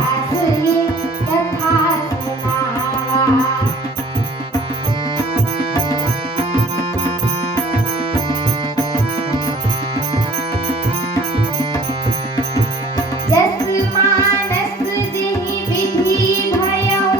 तुलसीदास ये कथा सुनावा। जस मानस जेहि विधि भयउ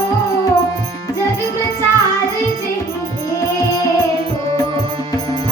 जग प्रचार जेहि हेतु।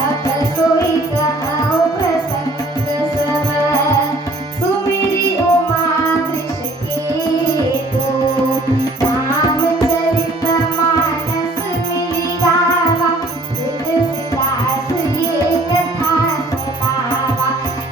अब सोई कहउ प्रसंग सब सुमिरि उमा वृष केतु। रामचरित मानस मिलि गावा तुलसीदास ये कथा सुनावा।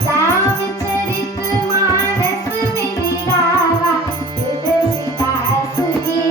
रामचरित मानस मिलि गावा तुलसीदास ये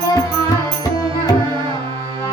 कथा सुनावा।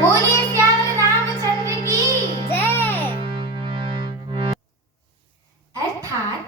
बोलिए श्याम रामचंद्र की जय। अर्थात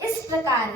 इस प्रकार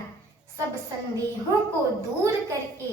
सब संदेहों को दूर करके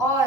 और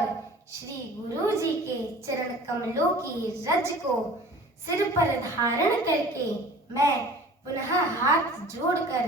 श्री गुरु जी के चरण कमलों की रज को सिर पर धारण करके मैं पुनः हाथ जोड़कर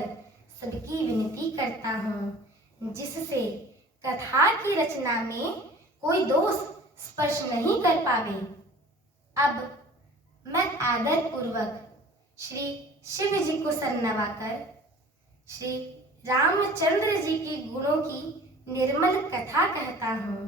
सबकी विनती करता हूँ, जिससे कथा की रचना में कोई दोष स्पर्श नहीं कर पावे। अब मैं आदर पूर्वक श्री शिव जी को सर नवाकर श्री रामचंद्र जी के गुणों की निर्मल कथा कहता हूँ।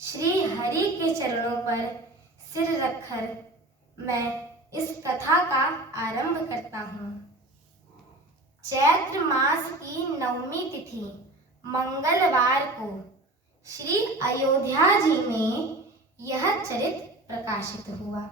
श्री हरि के चरणों पर सिर रखकर मैं इस कथा का आरंभ करता हूँ। चैत्र मास की नवमी तिथि मंगलवार को श्री अयोध्या जी में यह चरित प्रकाशित हुआ।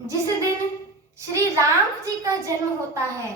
जिस दिन श्री राम जी का जन्म होता है,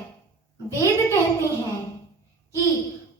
वेद कहते हैं कि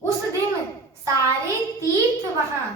उस दिन सारे तीर्थ वहां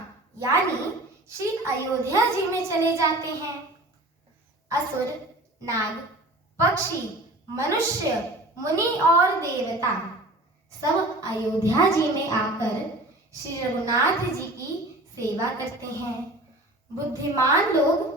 यानी श्री अयोध्या जी में चले जाते हैं। असुर, नाग, पक्षी, मनुष्य, मुनि और देवता सब अयोध्या जी में आकर श्री रघुनाथ जी की सेवा करते हैं। बुद्धिमान लोग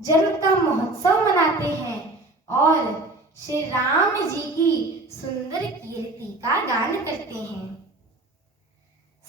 जन्म का महोत्सव मनाते हैं और श्री राम जी की सुंदर कीर्ति का गान करते हैं।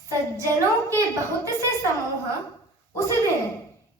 सज्जनों के बहुत से समूह उस दिन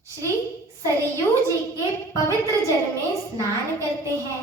श्री सरयू जी के पवित्र जल में स्नान करते हैं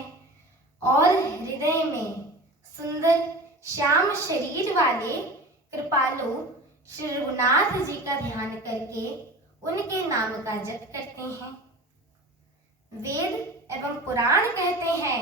और हृदय में सुंदर श्याम शरीर वाले कृपालु श्री रघुनाथ जी का ध्यान करके उनके नाम का जप करते हैं। वेद एवं पुराण कहते हैं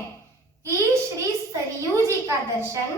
कि श्री सरयू जी का दर्शन,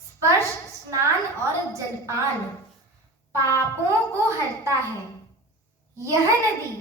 स्पर्श, स्नान और जलपान पापों को हरता है। यह नदी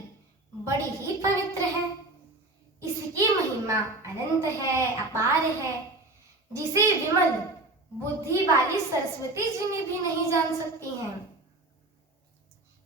बड़ी ही पवित्र है। इसकी महिमा अनंत है, अपार है, जिसे विमल बुद्धि वाली सरस्वती जी ने भी नहीं जान सकती हैं।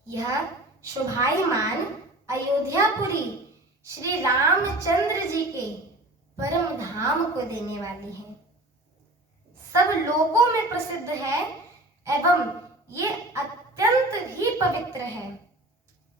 यह शोभायमान अयोध्यापुरी श्री रामचंद्र जी के परम धाम को देने वाली है। सब लोकों में प्रसिद्ध है एवं ये अत्यंत ही पवित्र है।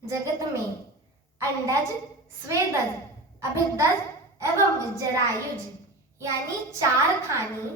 जगत में अंडज, स्वेदज, अभिदज एवं जरायुज यानी चार खानी,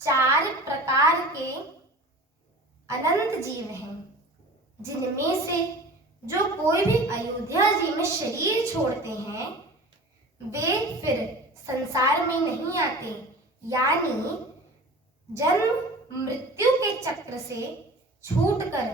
चार प्रकार के अनंत जीव हैं, जिनमें से जो कोई भी अयोध्या जी में शरीर छोड़ते हैं वे फिर संसार में नहीं आते, यानी जन्म मृत्यु के चक्र से छूटकर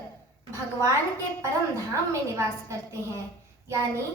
भगवान के परम धाम में निवास करते हैं, यानी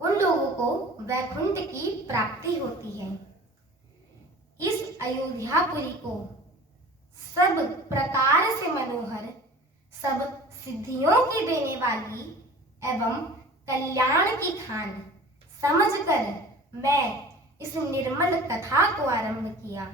उन लोगों को वैकुंठ की प्राप्ति होती है। इस अयोध्यापुरी को सब प्रकार से मनोहर, सब सिद्धियों की देने वाली एवं कल्याण की खान समझकर मैं इस निर्मल कथा को आरंभ किया,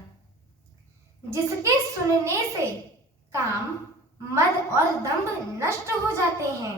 जिसके सुनने से काम, मद और दंभ नष्ट हो जाते हैं।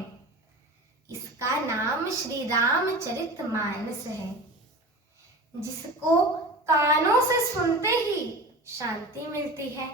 इसका नाम श्री रामचरित मानस है, जिसको कानों से सुनते ही शांति मिलती है।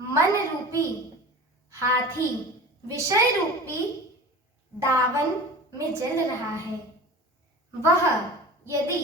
मन रूपी हाथी विषय रूपी दावन में जल रहा है, वह यदि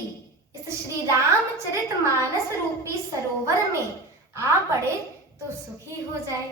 इस श्री रामचरित मानस रूपी सरोवर में आ पड़े तो सुखी हो जाए।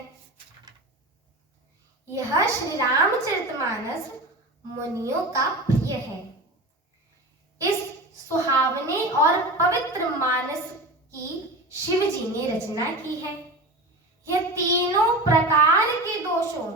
यह श्री रामचरितमानस मुनियों का प्रिय है। इस सुहावने और पवित्र मानस की शिव जी ने रचना की है। यह तीनों प्रकार के दोषों,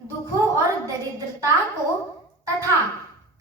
दुखों और दरिद्रता को तथा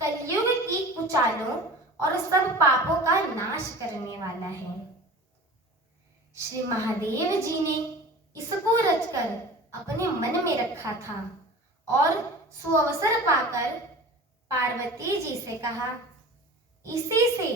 कलयुग की कुचालों और सब पापों का नाश करने वाला है। श्री महादेव जी ने इसको रचकर अपने मन में रखा था और सुअवसर पाकर पार्वती जी से कहा। इसी से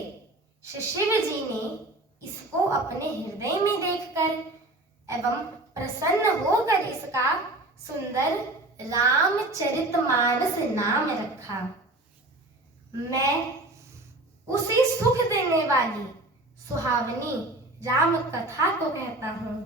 श्री शिव जी ने इसको अपने हृदय में देखकर एवं प्रसन्न होकर इसका सुंदर रामचरितमानस नाम रखा। मैं उसी सुख देने वाली सुहावनी राम कथा को कहता हूँ।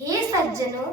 हे सज्जनों,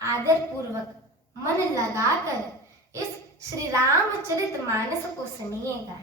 आदर पूर्वक मन लगाकर इस श्री रामचरितमानस को सुनिएगा।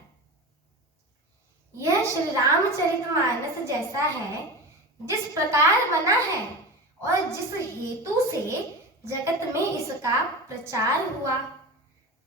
यह श्री रामचरितमानस जैसा है जिस प्रकार बना है और जिस हेतु से जगत में इसका प्रचार हुआ,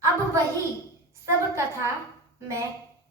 अब वही सब कथा मैं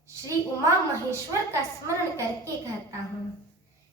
श्री उमा महेश्वर का स्मरण करके कहता हूँ।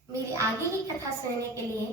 मेरी आगे की कथा सुनने के लिए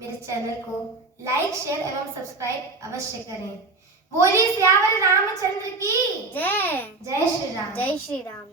मेरे चैनल को लाइक, शेयर एवं सब्सक्राइब अवश्य करें। बोलिए सियावर रामचंद्र की जय। जय श्री राम। जय श्री राम।